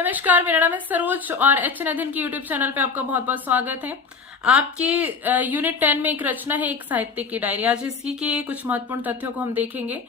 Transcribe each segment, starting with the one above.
नमस्कार, मेरा नाम है सरोज और एच एन अध्ययन की यूट्यूब चैनल पे आपका बहुत बहुत स्वागत है। आपके यूनिट 10 में एक रचना है, एक साहित्य की डायरी। आज इसी के कुछ महत्वपूर्ण तथ्यों को हम देखेंगे।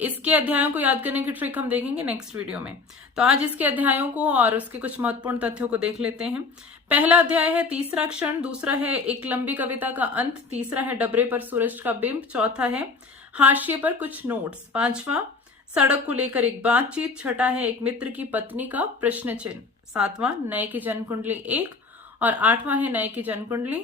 इसके अध्यायों को याद करने की ट्रिक हम देखेंगे नेक्स्ट वीडियो में। तो आज इसके अध्यायों को और उसके कुछ महत्वपूर्ण तथ्यों को देख लेते हैं। पहला अध्याय है तीसरा क्षण, दूसरा है एक लंबी कविता का अंत, तीसरा है डबरे पर सूरज का बिंब, चौथा है हाशिए पर कुछ नोट्स, पांचवा सड़क को लेकर एक बातचीत, छठा है एक मित्र की पत्नी का प्रश्न चिन्ह, सातवां नए की जन्म कुंडली 1 और आठवां है नए की जन्म कुंडली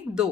2,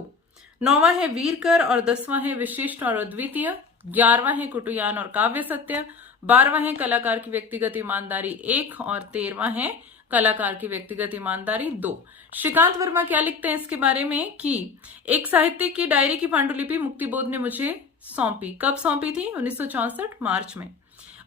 नौवां है वीरकर और 10वां है विशिष्ट और अद्वितीय, 11वां है कुटुयान और काव्य सत्य, 12वां है कलाकार की व्यक्तिगत ईमानदारी 1 और 13वां है कलाकार की व्यक्तिगत ईमानदारी 2। श्रीकांत वर्मा क्या लिखते हैं इसके बारे में कि एक साहित्य की डायरी की पांडुलिपि मुक्तिबोध ने मुझे सौंपी। कब सौंपी थी? 1964 मार्च में।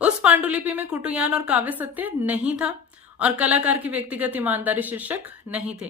उस पांडुलिपि में कुटुयान और काव्य सत्य नहीं था और कलाकार की व्यक्तिगत ईमानदारी शीर्षक नहीं थे।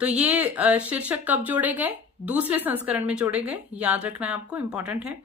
तो ये शीर्षक कब जोड़े गए? दूसरे संस्करण में जोड़े गए, याद रखना है आपको, इंपॉर्टेंट है।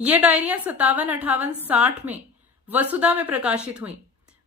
ये डायरियां 57, 58, 60 में वसुधा में प्रकाशित हुई।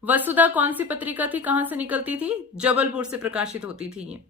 वसुधा कौन सी पत्रिका थी, कहां से निकलती थी? जबलपुर से प्रकाशित होती थी। ये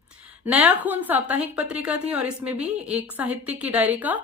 नया खून साप्ताहिक पत्रिका थी और इसमें भी एक साहित्य की डायरी का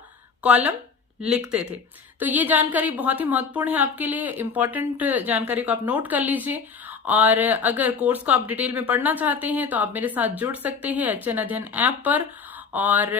कॉलम लिखते थे। तो ये जानकारी बहुत ही महत्वपूर्ण है आपके लिए, इंपॉर्टेंट जानकारी को आप नोट कर लीजिए। और अगर कोर्स को आप डिटेल में पढ़ना चाहते हैं तो आप मेरे साथ जुड़ सकते हैं एच एन अध्ययन ऐप पर, और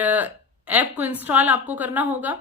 ऐप को इंस्टॉल आपको करना होगा।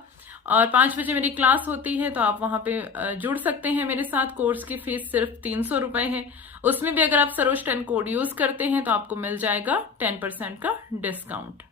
और 5 बजे मेरी क्लास होती है तो आप वहां पे जुड़ सकते हैं मेरे साथ। कोर्स की फीस सिर्फ 300 रुपए है। उसमें भी अगर आप सरोज 10 कोड यूज करते हैं तो आपको मिल जाएगा 10% का डिस्काउंट।